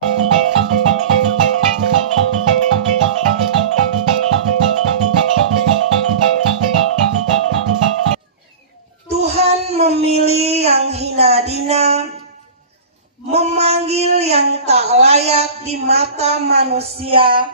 Tuhan memilih yang hina dina, memanggil yang tak layak di mata manusia,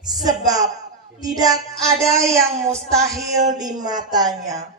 sebab tidak ada yang mustahil di matanya.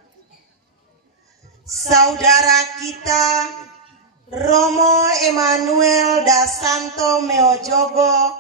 Saudara kita Romo Emmanuel da Santo Meojogo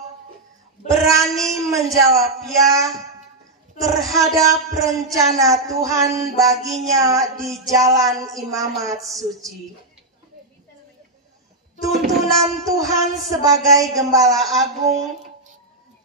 berani menjawab ya terhadap rencana Tuhan baginya di jalan imamat suci. Tuntunan Tuhan sebagai Gembala Agung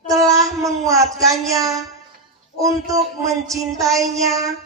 telah menguatkannya untuk mencintainya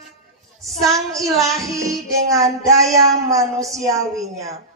Sang Ilahi dengan daya manusiawinya.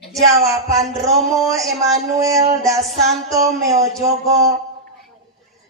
Jawaban Romo Emmanuel da Santo Meojogo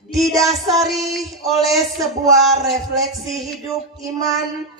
didasari oleh sebuah refleksi hidup iman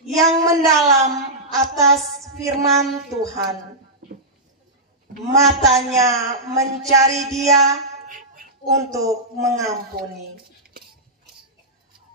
yang mendalam atas firman Tuhan. Matanya mencari Dia untuk mengampuni.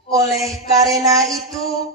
Oleh karena itu,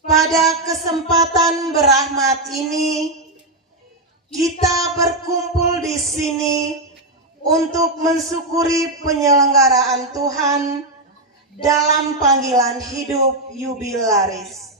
pada kesempatan berahmat ini, kita berkumpul di sini untuk mensyukuri penyelenggaraan Tuhan dalam panggilan hidup yubilaris.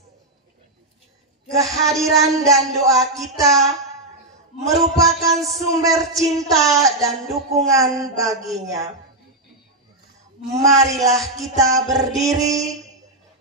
Kehadiran dan doa kita merupakan sumber cinta dan dukungan baginya. Marilah kita berdiri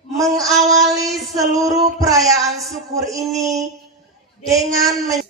mengawali seluruh perayaan syukur ini dengan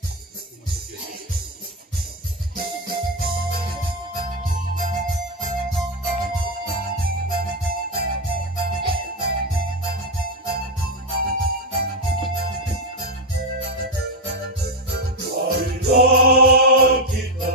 kita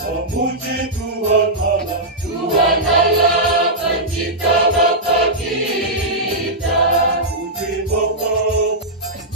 memuji Tuhan Allah pencipta Bapa kita. Puji Bapa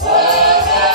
Maha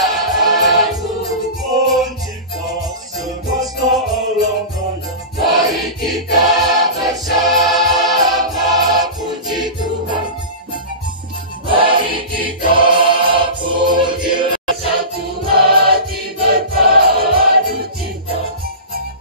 Agung, pencipta semesta alam raya. Mari kita bersama puji Tuhan. Mari kita puji satu hati berpadu cinta.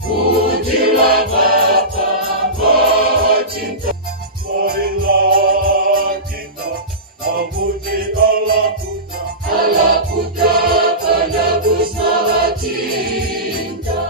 Pujilah Bapa Maha Cinta. Marilah kita memuji Allah Putra penebus Maha Cinta.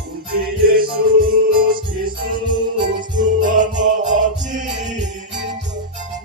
Puji Yesus Kristus Tuhan Maha Cinta.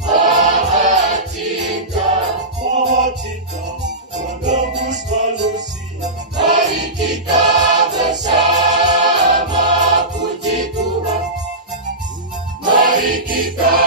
Maha Cinta, Maha Cinta penebus manusia. Mari kita bersama puji Tuhan. Mari kita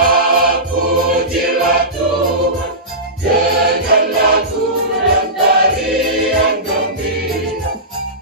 pujilah Tuhan dengan lagu dan tarian gembira.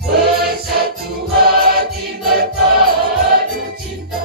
Bersatu hati berpadu cinta.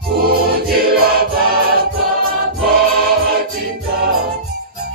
Pujilah Bapa Maha Cinta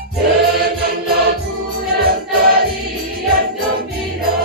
dengan lagu dan tarian gembira.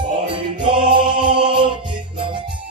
Marilah kita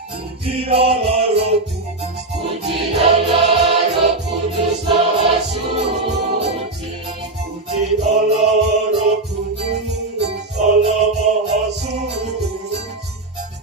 puji Allah Roh Kudus. Puji Allah Roh Kudus Maha Suci. Puji Allah Roh Kudus, Allah Maha Suci.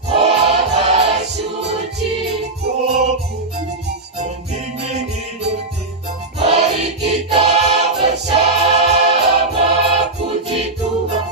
Maha Suci, Roh Kudus membimbing hidup kita. Mari kita bersama puji Tuhan.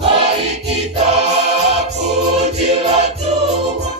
Mari kita pujilah Tuhan.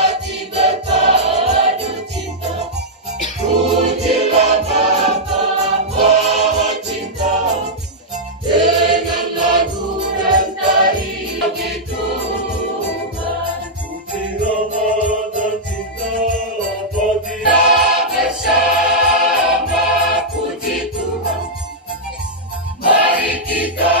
kita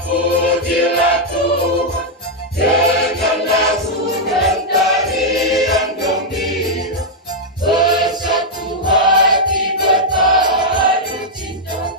pujilah Tuhan dengan lagu dan tarian gembira, bersatu hati berpadu cinta.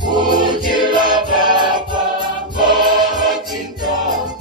Pujilah Bapa Maha Cinta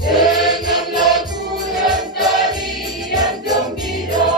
dengan lagu dan tarian gembira.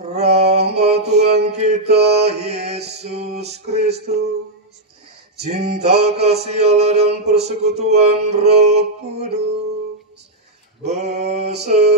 Rahmat Tuhan kita Yesus Kristus, cinta kasih Allah dan persekutuan Roh Kudus besertamu.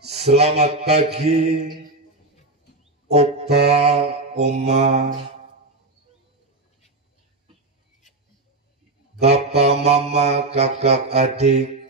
Selamat pagi, Opa, Oma, Bapak, Mama, kakak, adik,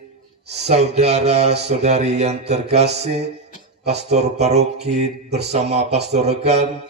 saudara-saudari yang terkasih, pastor paroki bersama pastor rekan,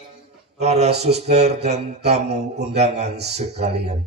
para suster dan tamu undangan sekalian.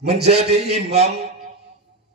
Menjadi imam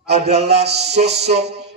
adalah sosok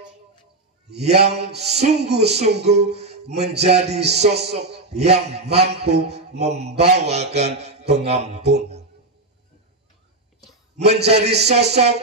yang sungguh-sungguh menjadi sosok yang mampu membawakan pengampunan. Menjadi sosok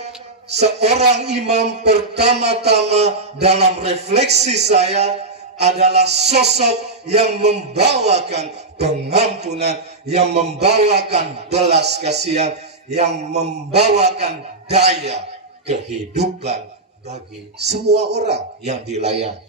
seorang imam pertama-tama dalam refleksi saya adalah sosok yang membawakan pengampunan, yang membawakan belas kasihan, yang membawakan daya kehidupan bagi semua orang yang dilayani.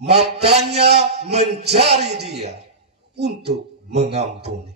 Matanya mencari dia untuk mengampuni.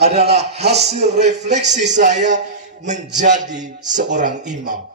Adalah hasil refleksi saya menjadi seorang imam.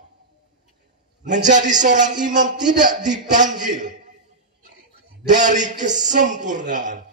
Menjadi seorang imam tidak dipanggil dari kesempurnaan.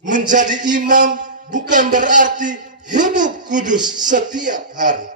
Menjadi imam bukan berarti hidup kudus setiap hari.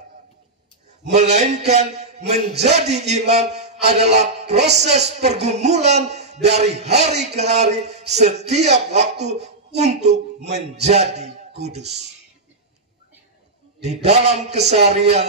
Melainkan menjadi imam adalah proses pergumulan dari hari ke hari setiap waktu untuk menjadi kudus. Di dalam keseharian,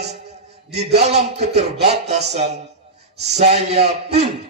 di dalam keterbatasan, saya pun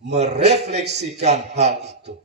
merefleksikan hal itu.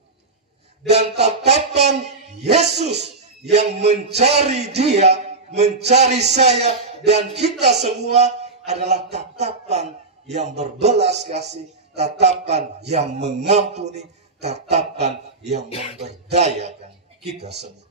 Dan tatapan Yesus yang mencari dia, mencari saya dan kita semua adalah tatapan yang berbelas kasih, tatapan yang mengampuni, tatapan yang memberdayakan kita semua.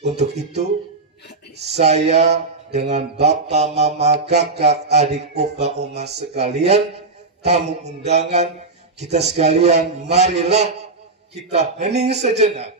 Untuk itu, saya dengan Bapak, Mama, kakak, adik, opa, oma sekalian, tamu undangan, kita sekalian, marilah kita hening sejenak.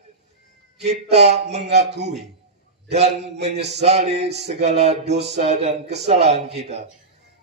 Kita mengakui dan menyesali segala dosa dan kesalahan kita,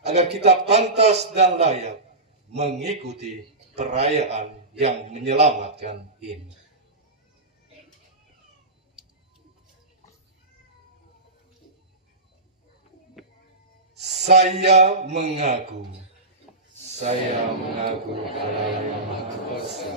agar kita pantas dan layak mengikuti perayaan yang menyelamatkan ini. Saya mengaku kepada Yang Maha Kuasa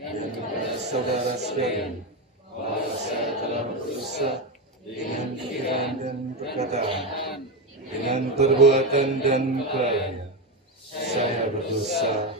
dan kepada saudara sekalian, bahwa saya telah berdosa dengan pikiran dan perkataan, dengan perbuatan dan kelalaian. Saya berdosa,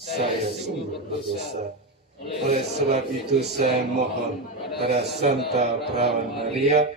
saya sungguh berdosa. Oleh sebab itu saya mohon pada Santa Perawan Maria,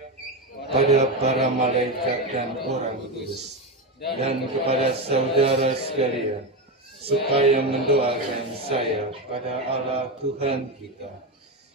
pada para malaikat dan orang kudus, dan kepada saudara sekalian, supaya mendoakan saya pada Allah Tuhan kita.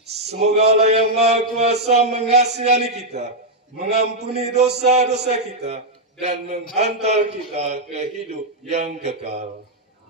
Semoga Allah yang Maha Kuasa mengasihani kita, mengampuni dosa-dosa kita, dan menghantar kita ke hidup yang kekal.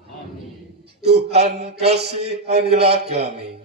Amin. Tuhan kasihanilah kami.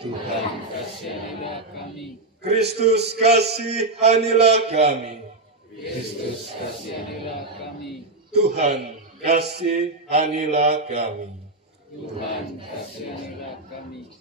Tuhan kasihanilah kami. Kristus kasihanilah kami. Kristus kasihanilah kami. Tuhan kasihanilah kami. Tuhan kasihanilah kami.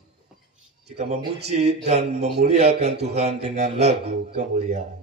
Kita memuji dan memuliakan Tuhan dengan lagu kemuliaan.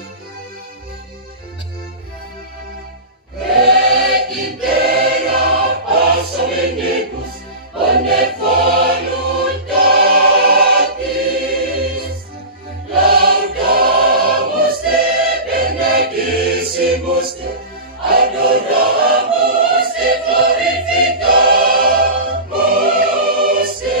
adoramus te, adoramus te, glorificamus te.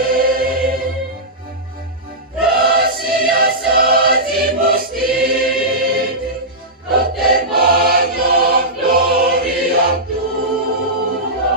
Gracias a ti, proclamando gloria tua.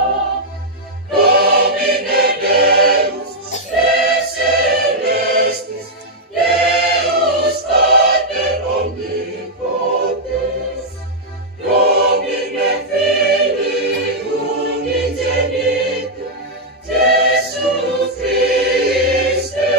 Domine Deus, Res celestis, Deus Pater omnipotens, Domine Filii unigenitum, Jesus Christe.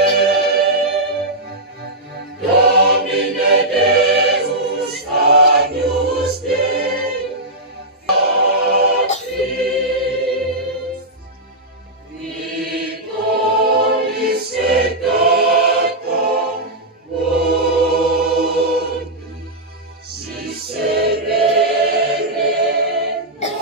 Domine Deus, Agnus Dei, Patris, Victoris secata mundi, si serere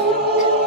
nobis.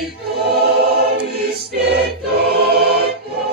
Victoris peccata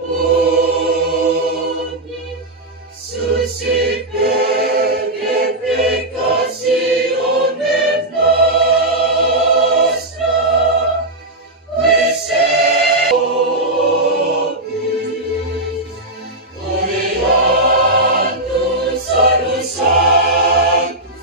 mundi, suscipere peccationem nostra, qui se nobis, Orientus salus sanctus,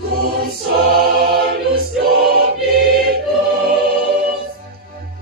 cum solus Dominus,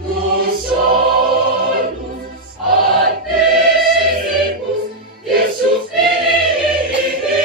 tu solus adesimus, Iesus Christe,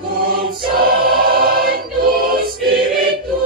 cum Sancto Spiritu.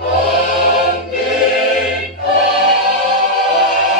Amen, amen.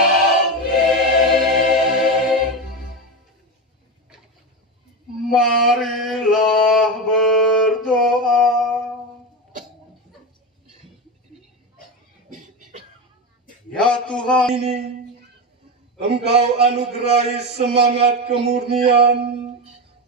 Marilah berdoa. Ya Tuhan ini, Engkau anugerahi semangat kemurnian,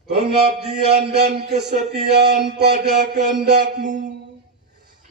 pengabdian dan kesetiaan pada kehendak-Mu,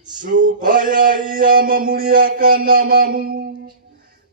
supaya ia memuliakan nama-Mu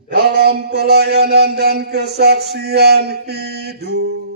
dalam pelayanan dan kesaksian hidup.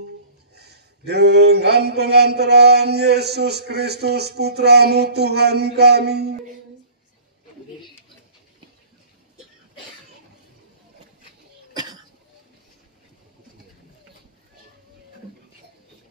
Dengan pengantaran Yesus Kristus Putra-Mu Tuhan kami,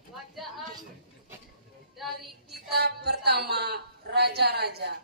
Bacaan dari kitab pertama Raja-Raja.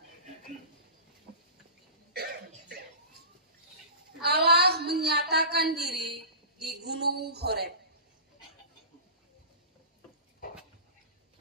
Allah menyatakan diri di Gunung Horeb.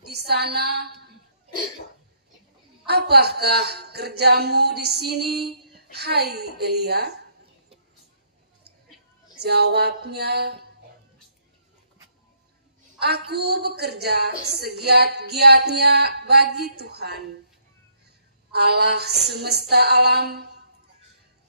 Di sana, apakah kerjamu di sini, hai Elia? Jawabnya, aku bekerja segiat-giatnya bagi Tuhan, Allah semesta alam,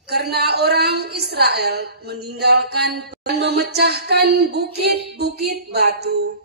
karena orang Israel meninggalkan dan memecahkan bukit-bukit batu,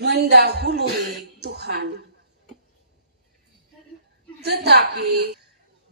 mendahului Tuhan. Tetapi,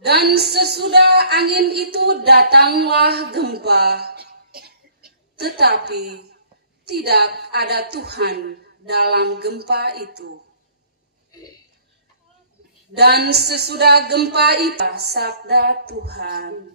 dan sesudah angin itu datanglah gempa, tetapi tidak ada Tuhan dalam gempa itu. Dan sesudah gempa itu, sabda Tuhan.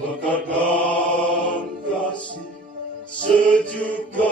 Mekatkan kasih, sejukkan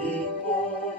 iman,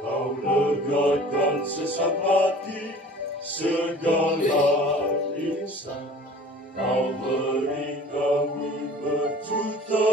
kau legakan sesak hati, segala insan, kau beri kami berjuta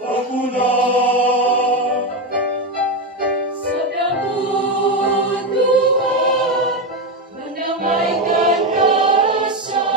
bangunan. Sabdamu Tuhan mendamaikan rasa,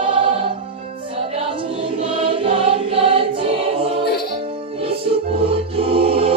sabdamu mengangkat jiwa, Yesus Putus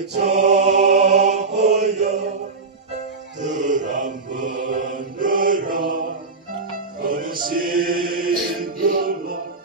bercahaya, terang benderang, menyisir gelap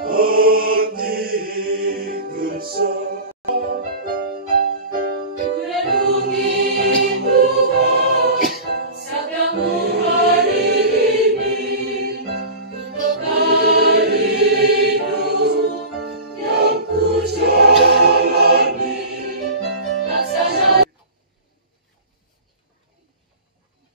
hati gersang.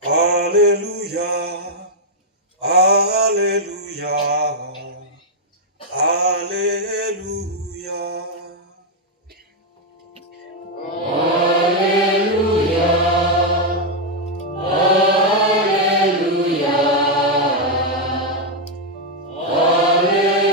Haleluya, haleluya, haleluya. Haleluya, haleluya, haleluya.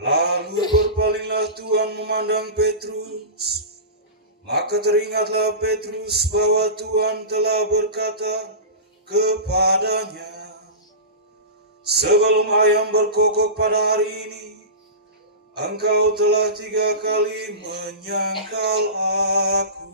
Lalu berpalinglah Tuhan memandang Petrus. Maka teringatlah Petrus bahwa Tuhan telah berkata kepadanya, sebelum ayam berkokok pada hari ini, engkau telah 3 kali menyangkal aku.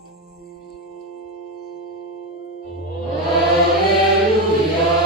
Haleluya,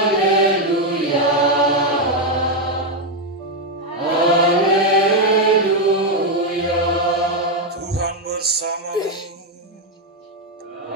haleluya, haleluya. Tuhan bersamamu.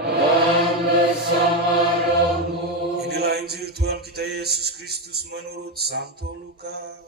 Dan bersama rohmu. Inilah Injil Tuhan kita Yesus Kristus menurut Santo Lukas.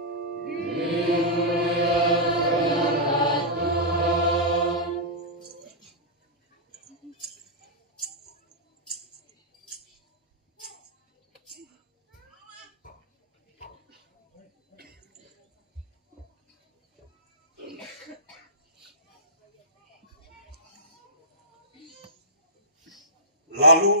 Lalu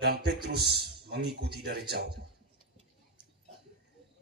dan Petrus mengikuti dari jauh.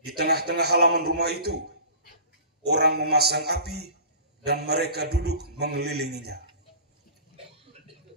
Di tengah-tengah halaman rumah itu, orang memasang api dan mereka duduk mengelilinginya.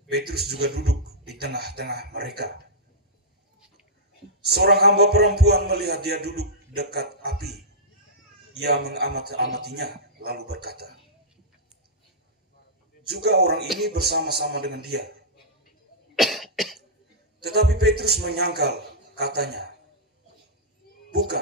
Petrus juga duduk di tengah-tengah mereka. Seorang hamba perempuan melihat dia duduk dekat api. Ia mengamati-amatinya lalu berkata, juga orang ini bersama-sama dengan dia. Tetapi Petrus menyangkal, katanya, bukan,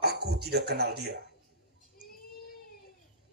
aku tidak kenal dia.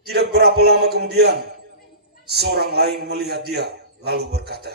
Tidak berapa lama kemudian, seorang lain melihat dia, lalu berkata,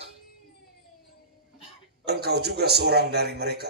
engkau juga seorang dari mereka.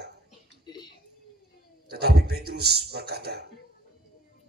Tetapi Petrus berkata,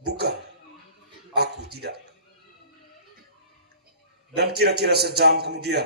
bukan, aku tidak. Dan kira-kira sejam kemudian,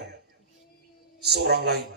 seorang lain,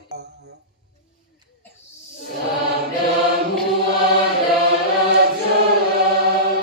Sabdamu adalah jalan,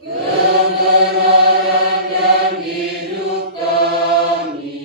kebenaran dan hidup kami.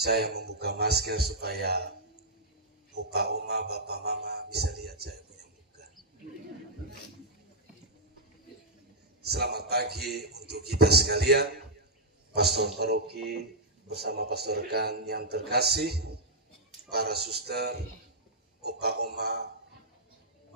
Saya membuka masker supaya Opa, Oma, Bapak, Mama bisa lihat saya punya muka. Selamat pagi untuk kita sekalian, Pastor Paroki bersama Pastor rekan yang terkasih, para suster, Opa, Oma,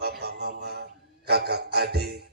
Bapak, Mama, kakak, adik,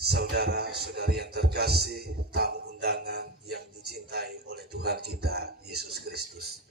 saudara-saudari yang terkasih, tamu undangan yang dicintai oleh Tuhan kita, Yesus Kristus.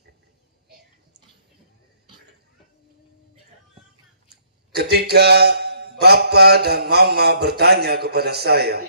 Ketika Bapak dan Mama bertanya kepada saya,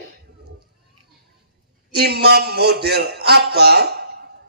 imam model apa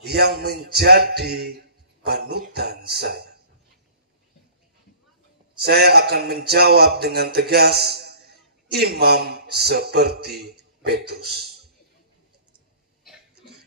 yang menjadi panutan saya? Saya akan menjawab dengan tegas, imam seperti Petrus.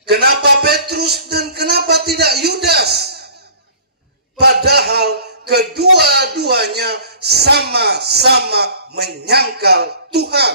Kenapa Petrus dan kenapa tidak Yudas? Padahal kedua-duanya sama-sama menyangkal Tuhan.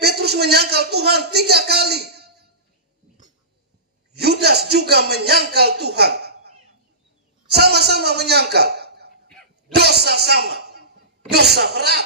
Petrus menyangkal Tuhan 3 kali. Yudas juga menyangkal Tuhan. Sama-sama menyangkal. Dosa sama. Dosa berat.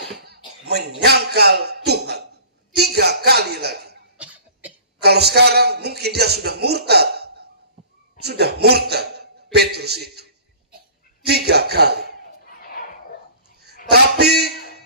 Menyangkal Tuhan. 3 kali lagi. Kalau sekarang mungkin dia sudah murtad. Sudah murtad Petrus itu. 3 kali. Tapi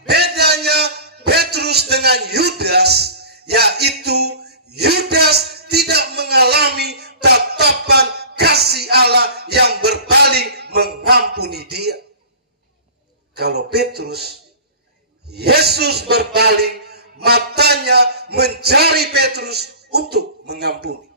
bedanya Petrus dengan Yudas, yaitu Yudas tidak mengalami tatapan kasih Allah yang berpaling mengampuni dia. Kalau Petrus, Yesus berpaling, matanya mencari Petrus untuk mengampuni.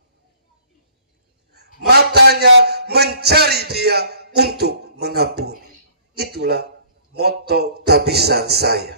Matanya mencari dia untuk mengampuni. Itulah moto tabisan saya.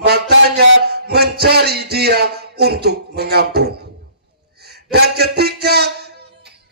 Matanya mencari dia untuk mengampuni. Dan ketika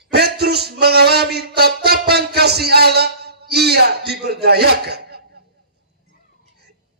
Petrus mengalami tatapan kasih Allah, ia diberdayakan.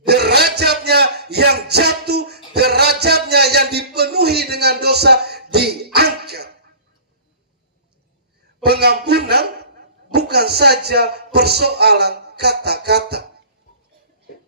Derajatnya yang jatuh, derajatnya yang dipenuhi dengan dosa diangkat. Pengampunan bukan saja persoalan kata-kata,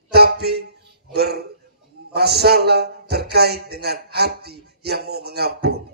tapi bermasalah terkait dengan hati yang mau mengampuni.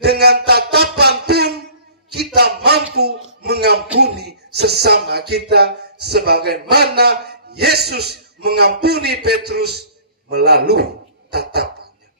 Dengan tatapan pun kita mampu mengampuni sesama kita sebagaimana Yesus mengampuni Petrus melalui tatapannya.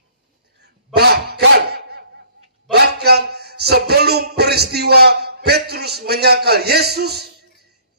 Bahkan sebelum peristiwa Petrus menyangkal Yesus,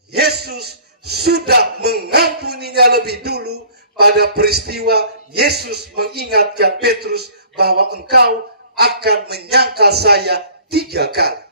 Yesus sudah mengampuninya lebih dulu. Pada peristiwa Yesus mengingatkan Petrus bahwa engkau akan menyangkal saya 3 kali.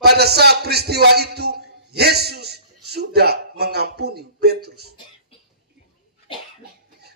Pada saat peristiwa itu Yesus sudah mengampuni Petrus.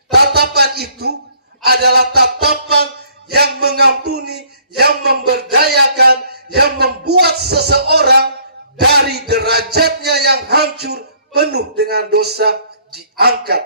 Tatapan itu adalah tatapan yang mengampuni, yang memberdayakan, yang membuat seseorang dari derajatnya yang hancur penuh dengan dosa diangkat,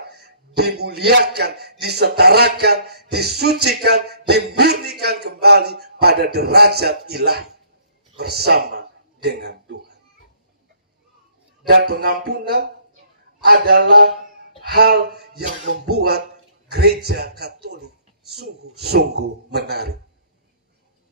dimuliakan, disetarakan, disucikan, dimurnikan kembali pada derajat ilahi bersama dengan Tuhan. Dan pengampunan adalah hal yang membuat gereja Katolik sungguh-sungguh menarik.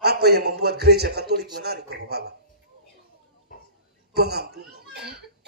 Apa yang membuat gereja Katolik menarik, Bapak-Bapak? Pengampunan,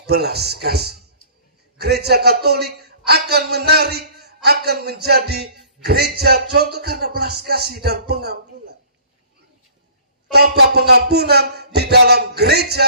belas kasih. Gereja Katolik akan menarik, akan menjadi gereja contoh karena belas kasih dan pengampunan. Tanpa pengampunan di dalam gereja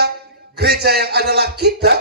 yang adalah kita,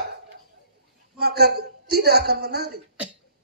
maka tidak akan menarik.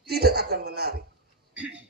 Tidak akan menarik.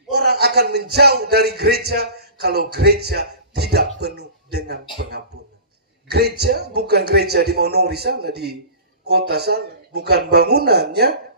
Orang akan menjauh dari gereja kalau gereja tidak penuh dengan pengampunan. Gereja bukan gereja di Monori sana, di kota sana. Bukan bangunannya.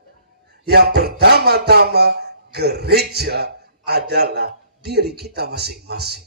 Yang pertama-tama gereja adalah diri kita masing-masing.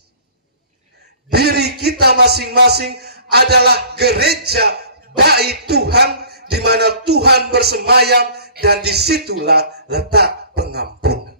Diri kita masing-masing adalah gereja bait Tuhan di mana Tuhan bersemayam dan disitulah letak pengampunan.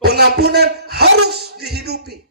Pengampunan harus dihidupi.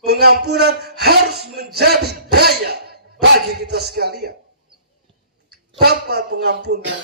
Pengampunan harus menjadi daya bagi kita sekalian. Tanpa pengampunan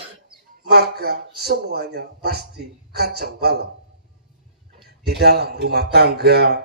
maka semuanya pasti kacau balau. Di dalam rumah tangga,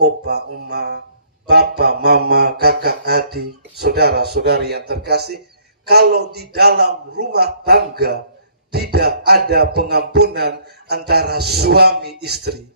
opa, oma, papa, mama, kakak, adik, saudara-saudari yang terkasih, kalau di dalam rumah tangga tidak ada pengampunan antara suami istri,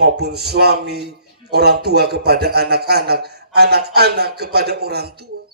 maupun suami orang tua kepada anak-anak, anak-anak kepada orang tua,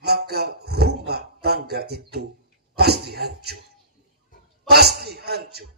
maka rumah tangga itu pasti hancur. Pasti hancur.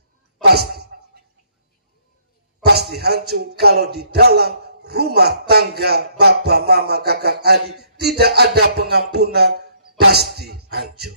Pasti hancur kalau di dalam rumah tangga bapak, mama, kakak, adik tidak ada pengampunan, pasti hancur.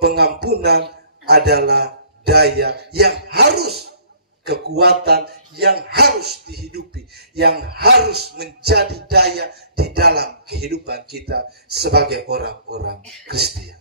pengampunan adalah daya yang harus, kekuatan yang harus dihidupi, yang harus menjadi daya di dalam kehidupan kita sebagai orang-orang Kristen.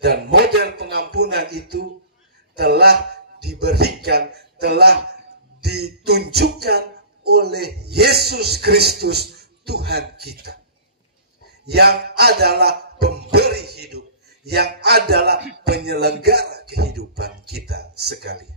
Dan model pengampunan itu telah diberikan, telah ditunjukkan oleh Yesus Kristus Tuhan kita, yang adalah pemberi hidup, yang adalah penyelenggara kehidupan kita sekalian.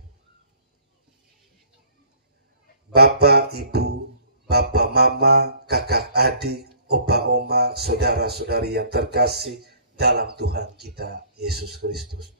Bapak, Ibu, Bapak, Mama, kakak, adik, opa, oma, saudara-saudari yang terkasih dalam Tuhan kita Yesus Kristus.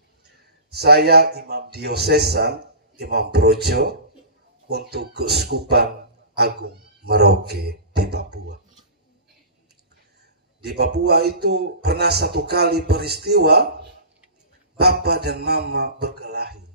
Saya Imam Diosesan, Imam Projo untuk Keuskupan Agung Merauke di Papua. Di Papua itu pernah satu kali peristiwa Bapak dan Mama berkelahi.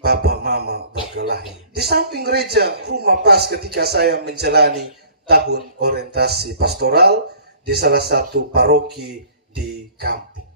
Bapak Mama berkelahi di samping gereja rumah pas ketika saya menjalani tahun orientasi pastoral di salah satu paroki di kampung.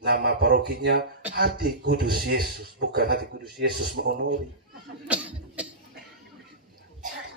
Nama parokinya Hati Kudus Yesus, bukan Hati Kudus Yesus Mengonori.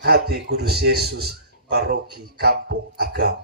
Hati Kudus Yesus Paroki Kampung Agam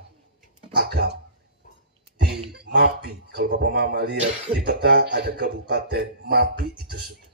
di Mapi. Kalau Bapak Mama lihat di peta ada Kabupaten Mapi, itu sudah.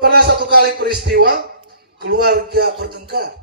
Pernah satu kali peristiwa keluarga bertengkar,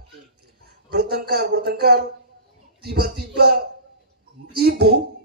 tiba-tiba ibu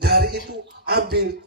dari itu ambil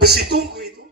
besi tungku itu,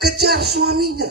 kejar suaminya.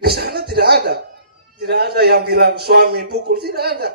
Di sana tidak ada yang bilang suami pukul, tidak ada.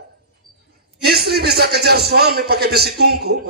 Istri bisa kejar suami pakai besi tungku.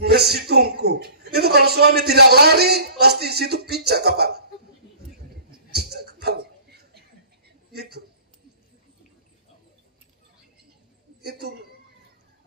Besi tungku. Itu kalau suami tidak lari, pasti situ picak kepala. Itu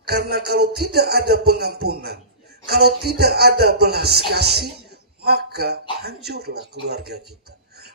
karena kalau tidak ada pengampunan, kalau tidak ada belas kasih, maka hancurlah keluarga kita.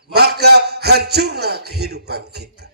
Maka hancurlah kehidupan kita.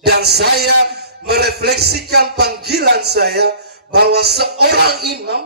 Dan saya merefleksikan panggilan saya bahwa seorang imam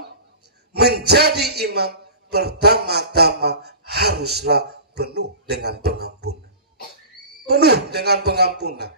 menjadi imam pertama-tama haruslah penuh dengan pengampunan. Penuh dengan pengampunan.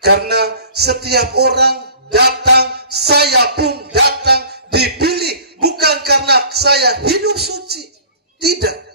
Karena setiap orang datang, saya pun datang, dipilih bukan karena saya hidup suci. Tidak.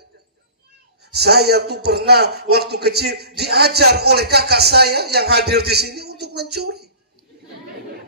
Saya tuh pernah waktu kecil diajar oleh kakak saya yang hadir di sini untuk mencuri.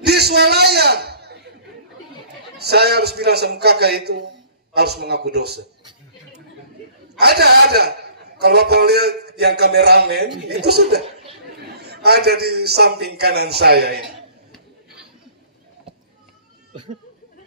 Di swalayan. Saya harus bilang sama kakak itu harus mengaku dosa. Ada. Kalau Bapak lihat yang kameramen itu sudah ada di samping kanan saya ini.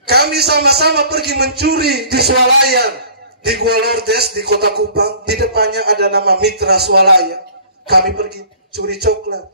Kami sama-sama pergi mencuri di swalayan. Di Gua Lordes, di Kota Kupang, di depannya ada nama Mitra Swalaya. Kami pergi curi coklat,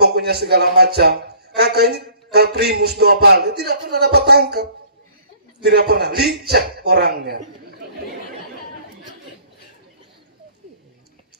pokoknya segala macam. Kakak ini primus doa balik, tidak pernah dapat tangkap, tidak pernah, lincah orangnya.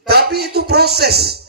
Tapi itu proses,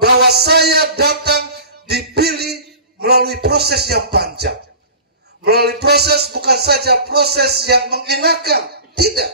bahwa saya datang dipilih melalui proses yang panjang. Melalui proses bukan saja proses yang mengenakan, tidak.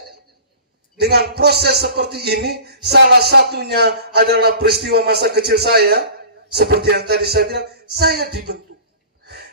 Dengan proses seperti ini, salah satunya adalah peristiwa masa kecil saya, seperti yang tadi saya bilang, saya dibentuk.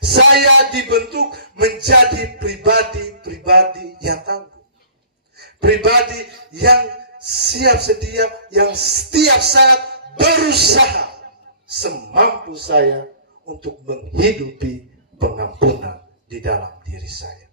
Saya dibentuk menjadi pribadi yang tangguh. Pribadi yang siap sedia, yang setiap saat berusaha semampu saya untuk menghidupi pengampunan di dalam diri saya.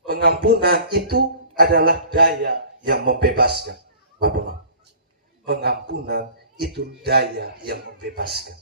Pengampunan itu adalah daya yang membebaskan. Bapak, pengampunan itu daya yang membebaskan.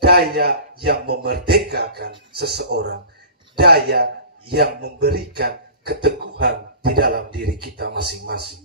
Daya yang memerdekakan seseorang. Daya yang memberikan keteguhan di dalam diri kita masing-masing.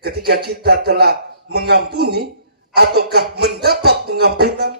Ketika kita telah mengampuni ataukah mendapat pengampunan,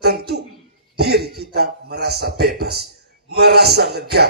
tentu diri kita merasa bebas, merasa lega,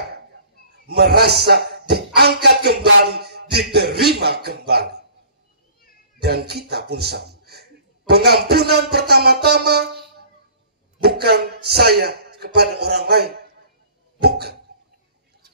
merasa diangkat kembali, diterima kembali. Dan kita pun sama. Pengampunan pertama-tama bukan saya kepada orang lain. Bukan.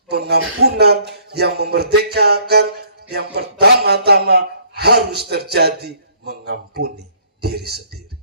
Pengampunan yang memerdekakan yang pertama-tama harus terjadi mengampuni diri sendiri.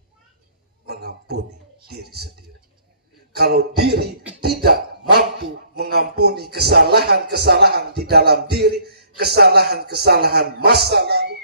Mengampuni diri sendiri. Kalau diri tidak mampu mengampuni kesalahan-kesalahan di dalam diri, kesalahan-kesalahan masa lalu,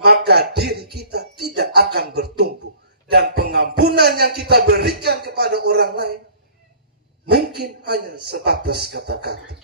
maka diri kita tidak akan bertumbuh. Dan pengampunan yang kita berikan kepada orang lain mungkin hanya sebatas kata-kata.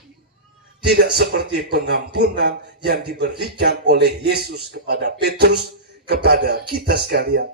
Tidak seperti pengampunan yang diberikan oleh Yesus kepada Petrus, kepada kita sekalian,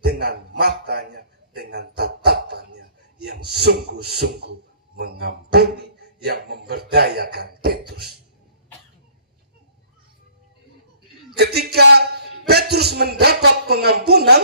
dengan matanya, dengan tatapannya yang sungguh-sungguh mengampuni, yang memberdayakan Petrus. Ketika Petrus mendapat pengampunan,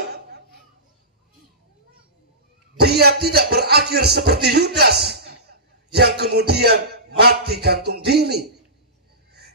dia tidak berakhir seperti Yudas yang kemudian mati gantung diri.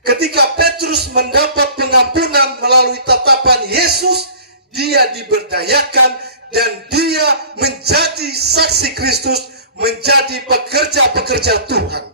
Ketika Petrus mendapat pengampunan melalui tatapan Yesus, dia diberdayakan dan dia menjadi saksi Kristus, menjadi pekerja-pekerja Tuhan.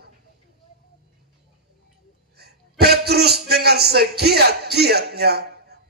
Petrus dengan segiat-giatnya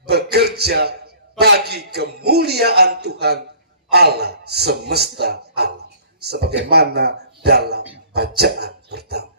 bekerja bagi kemuliaan Tuhan Allah semesta alam, sebagaimana dalam bacaan pertama.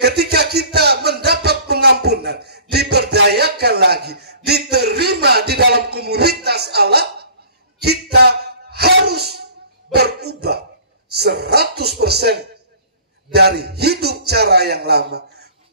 Ketika kita mendapat pengampunan, diberdayakan lagi, diterima di dalam komunitas Allah, kita harus berubah 100% dari hidup cara yang lama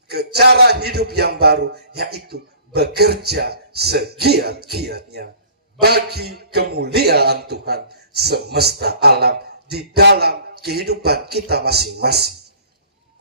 ke cara hidup yang baru, yaitu bekerja segiat-giatnya bagi kemuliaan Tuhan semesta alam di dalam kehidupan kita masing-masing.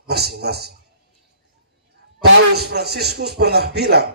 Masing-masing. Paus Fransiskus pernah bilang,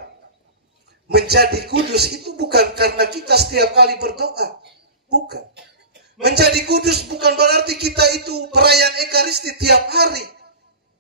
menjadi kudus itu bukan karena kita setiap kali berdoa. Bukan. Menjadi kudus bukan berarti kita itu perayaan Ekaristi tiap hari.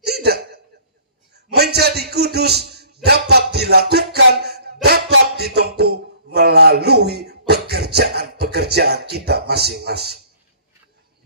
Tidak. Menjadi kudus dapat dilakukan, dapat ditempuh melalui pekerjaan-pekerjaan kita masing-masing.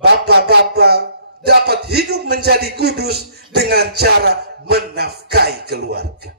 Bapak-bapak dapat hidup menjadi kudus dengan cara menafkahi keluarga.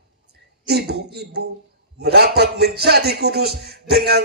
Ibu-ibu dapat menjadi kudus dengan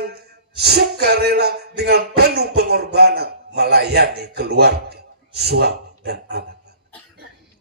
sukarela, dengan penuh pengorbanan melayani keluarga, suami dan anak-anak.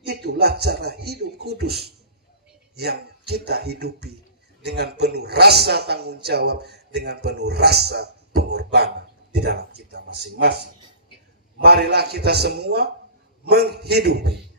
Itulah cara hidup kudus yang kita hidupi dengan penuh rasa tanggung jawab, dengan penuh rasa pengorbanan di dalam kita masing-masing. Marilah kita semua menghidupi,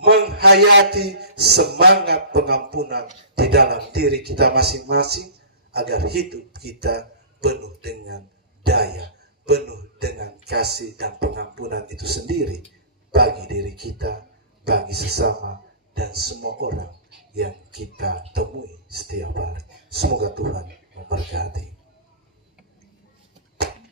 menghayati semangat pengampunan di dalam diri kita masing-masing, agar hidup kita penuh dengan daya, penuh dengan kasih dan pengampunan itu sendiri bagi diri kita, bagi sesama, dan semua orang yang kita temui setiap hari. Semoga Tuhan memberkati.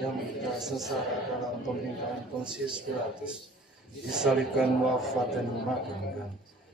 Yang kita sengsara dalam pemerintahan Pontius Pilatus, disalibkan, wafat dan dimakamkan,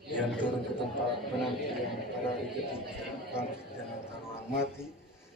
yang turun ke tempat penantian pada hari ketiga, bangkit dan antara orang mati,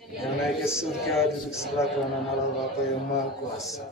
yang naik ke surga, duduk sebelah kanan Allah Bapa yang Maha Kuasa.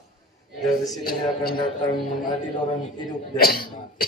Dari situ dia akan datang mengadili orang hidup dan mati.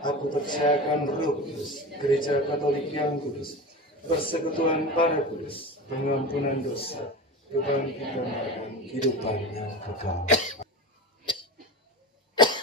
Aku percayakan Roh Kudus, Gereja Katolik yang kudus, persekutuan para kudus, pengampunan dosa, kebangkitan dan kehidupan yang kekal.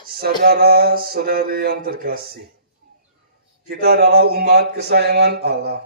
Saudara-saudari yang terkasih, kita adalah umat kesayangan Allah.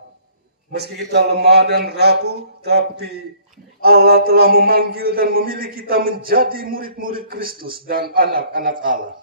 Meski kita lemah dan rapuh, tapi Allah telah memanggil dan memilih kita menjadi murid-murid Kristus dan anak-anak Allah.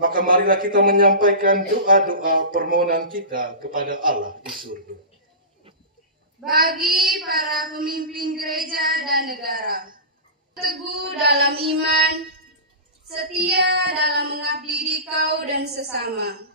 Maka marilah kita menyampaikan doa-doa permohonan kita kepada Allah di surga. Bagi para pemimpin gereja dan negara, teguh dalam iman, setia dalam mengabdi di kau dan sesama,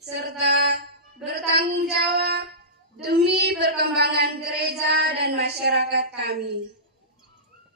serta bertanggung jawab demi perkembangan gereja dan masyarakat kami.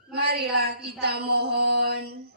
Marilah kita mohon.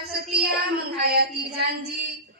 tetap setia menghayati janji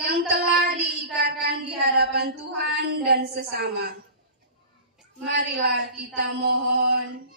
yang telah diikrarkan di hadapan Tuhan dan sesama. Marilah kita mohon.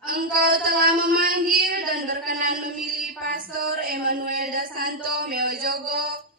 Engkau telah memanggil dan berkenan memilih Pastor Emmanuel Dasanto Meojogo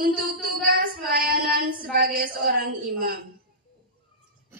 untuk tugas pelayanan sebagai seorang imam.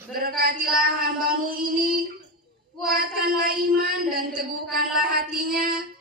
Berkatilah hamba-Mu ini, kuatkanlah iman dan teguhkanlah hatinya,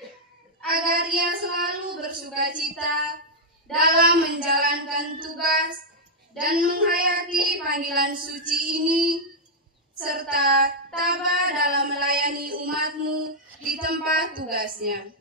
agar ia selalu bersukacita dalam menjalankan tugas dan menghayati panggilan suci ini, serta tabah dalam melayani umat-Mu di tempat tugasnya.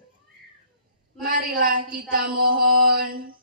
Marilah kita mohon.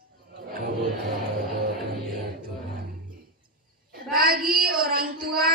Bagi orang tua,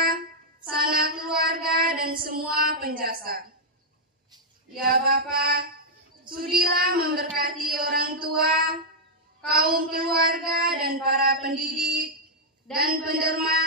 sanak keluarga, dan semua penjasa. Ya Bapa, sudilah memberkati orang tua, kaum keluarga, dan para pendidik dan penderma,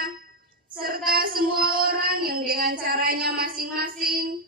serta semua orang yang dengan caranya masing-masing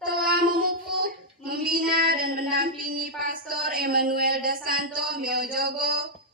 telah memupuk, membina, dan mendampingi Pastor Emmanuel Dasanto Meojogo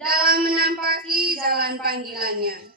dalam menampaki jalan panggilannya.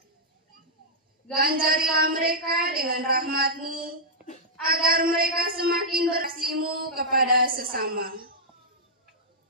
Ganjarilah mereka dengan rahmat-Mu, agar mereka semakin berkasih-Mu kepada sesama.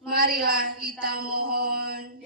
Marilah kita mohon.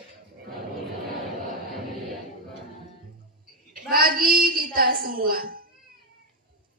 Bagi kita semua,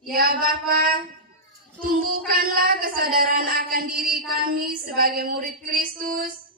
ya Bapa, tumbuhkanlah kesadaran akan diri kami sebagai murid Kristus,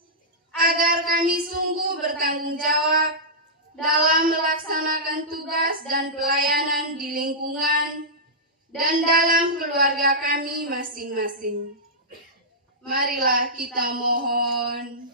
agar kami sungguh bertanggung jawab dalam melaksanakan tugas dan pelayanan di lingkungan dan dalam keluarga kami masing-masing. Marilah kita mohon.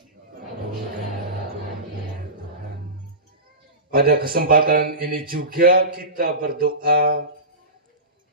Pada kesempatan ini juga kita berdoa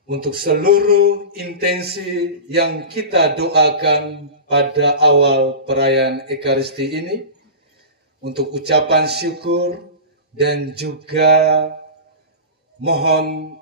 untuk seluruh intensi yang kita doakan pada awal perayaan Ekaristi ini, untuk ucapan syukur dan juga mohon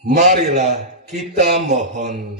marilah kita mohon.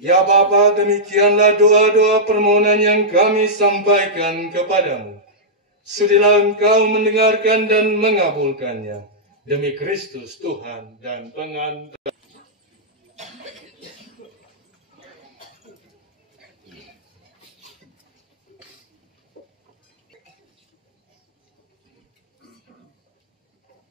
Ya Bapa, demikianlah doa-doa permohonan yang kami sampaikan kepadamu. Sudilah Engkau mendengarkan dan mengabulkannya. Demi Kristus Tuhan dan pengantar.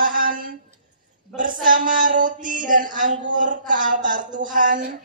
persembahan bersama roti dan anggur ke altar Tuhan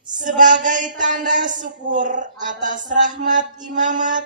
sebagai tanda syukur atas rahmat imamat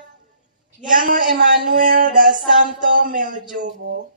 yang Emmanuel da Santo Meojobo,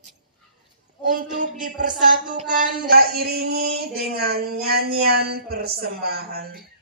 untuk dipersatukan dan diiringi dengan nyanyian persembahan.